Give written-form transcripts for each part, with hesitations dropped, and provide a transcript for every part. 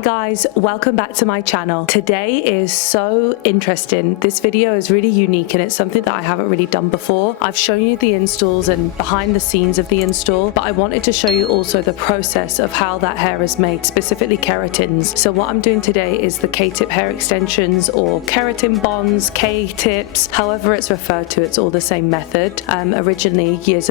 Hi guys, welcome back to my channel. Today is so interesting. This video is really unique and it's something that I haven't really done before. I've shown you the installs and behind the scenes of the install, but I wanted to show you also the process of how that hair is made, specifically keratins. So what I'm doing today is the K-tip hair extensions or keratin bonds, K-tips, however it's referred to, it's all the same method. Originally, years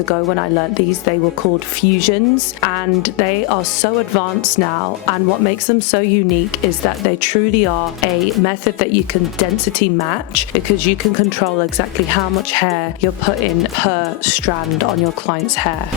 ago when I learned these, they were called fusions and they are so advanced now, and what makes them so unique is that they truly are a method that you can density match, because you can control exactly how much hair you're putting per strand on your client's hair.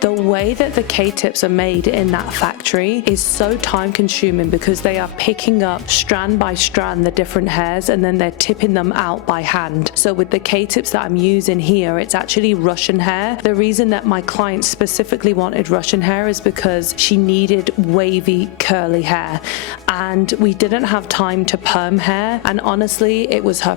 The way that the K-tips are made in that factory is so time consuming because they are picking up strand by strand the different hairs and then they're tipping them out by hand. So with the K-tips that I'm using here, it's actually Russian hair. The reason that my client specifically wanted Russian hair is because she needed wavy curly hair and we didn't have time to perm hair, and honestly it was her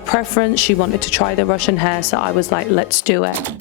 preference. She wanted to try the Russian hair, so I was like, let's do it.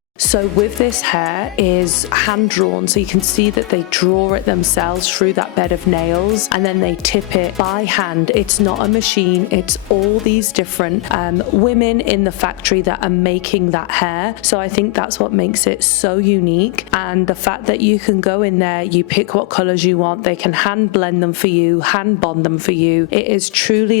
So with this hair is hand drawn, so you can see that they draw it themselves through that bed of nails and then they tip it by hand. It's not a machine, it's all these different women in the factory that are making that hair. So I think that's what makes it so unique, and the fact that you can go in there, you pick what colors you want, they can hand blend them for you, hand bond them for you. It is truly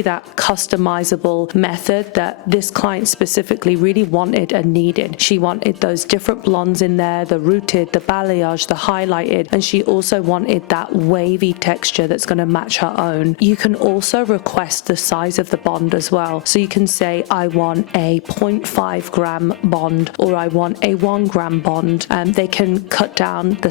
that customizable method that this client specifically really wanted and needed. She wanted those different blondes in there, the rooted, the balayage, the highlighted, and she also wanted that wavy texture that's going to match her own. You can also request the size of the bond as well. So you can say, I want a 0.5 gram bond or I want a 1 gram bond. They can cut down the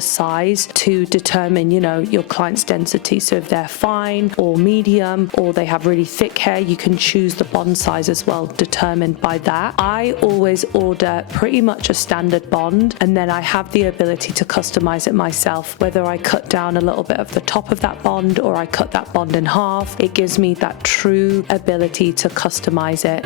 size to determine, you know, your client's density. So if they're fine or medium or they have really thick hair, you can choose the bond size as well, determined by that. I always order pretty much a standard bond, and then I have the ability to customize it myself, whether I cut down a little bit of the top of that bond or I cut that bond in half. It gives me that true ability to customize it.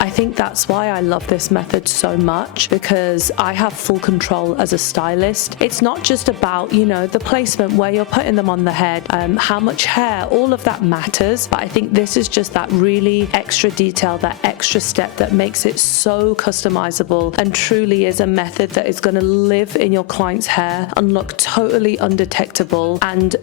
I think that's why I love this method so much, because I have full control as a stylist. It's not just about, you know, the placement where you're putting them on the head, how much hair, all of that matters, but I think this is just that really extra detail, that extra step that makes it so customizable and truly is a method that is going to live in your client's hair and look totally undetectable and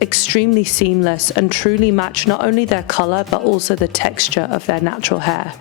extremely seamless and truly match not only their color but also the texture of their natural hair.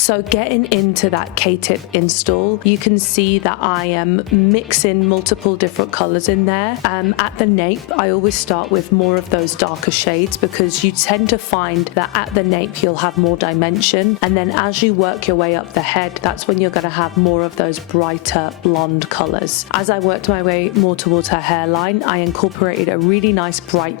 So getting into that K-tip install, you can see that I am mixing multiple different colors in there. At the nape, I always start with more of those darker shades because you tend to find that at the nape you'll have more dimension, and then as you work your way up the head, that's when you're going to have more of those brighter blonde colors. As I worked my way more towards her hairline, I incorporated a really nice bright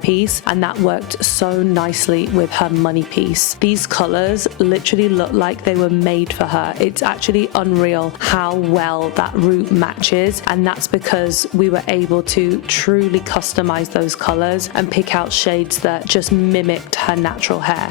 piece, and that worked so nicely with her money piece. These colors literally look like they were made for her. It's actually unreal how well that root matches, and that's because we were able to truly customize those colors and pick out shades that just mimicked her natural hair.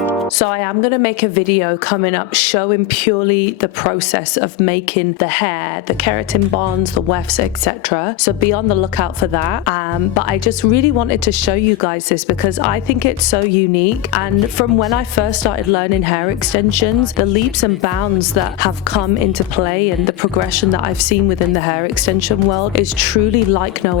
So I am going to make a video coming up showing purely the process of making the hair, the keratin bonds, the wefts, etc. So be on the lookout for that. But I just really wanted to show you guys this because I think it's so unique. And from when I first started learning hair extensions, the leaps and bounds that have come into play and the progression that I've seen within the hair extension world is truly like no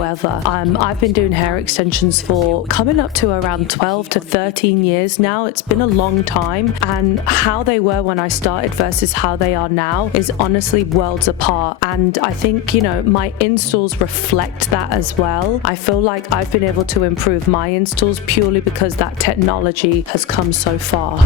other. I've been doing hair extensions for coming up to around 12 to 13 years now. It's been a long time, and how they were when I started versus how they are now is honestly worlds apart. And I think, you know, my installs reflect that as well. I feel like I've been able to improve my installs purely because that technology has come so far.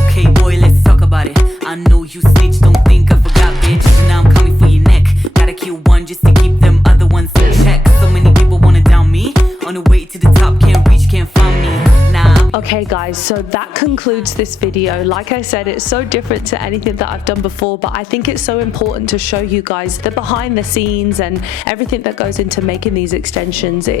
Okay, boy, let's talk about it. I know you snitch, don't think I forgot, bitch. Now I'm coming for your neck. Gotta kill one just to keep them other ones in check. So many people wanna down me. On the way to the top, can't reach, can't find me. Nah. Okay guys, so that concludes this video. Like I said, it's so different to anything that I've done before, but I think it's so important to show you guys the behind the scenes and everything that goes into making these extensions. It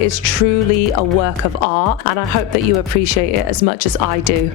is truly a work of art, and I hope that you appreciate it as much as I do.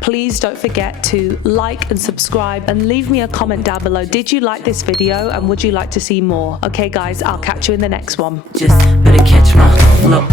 Please don't forget to like and subscribe and leave me a comment down below. Did you like this video and would you like to see more? Okay guys, I'll catch you in the next one. Just better catch my flow.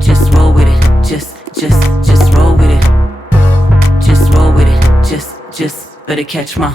Just roll with it. Just roll with it. Just roll with it. Just better catch my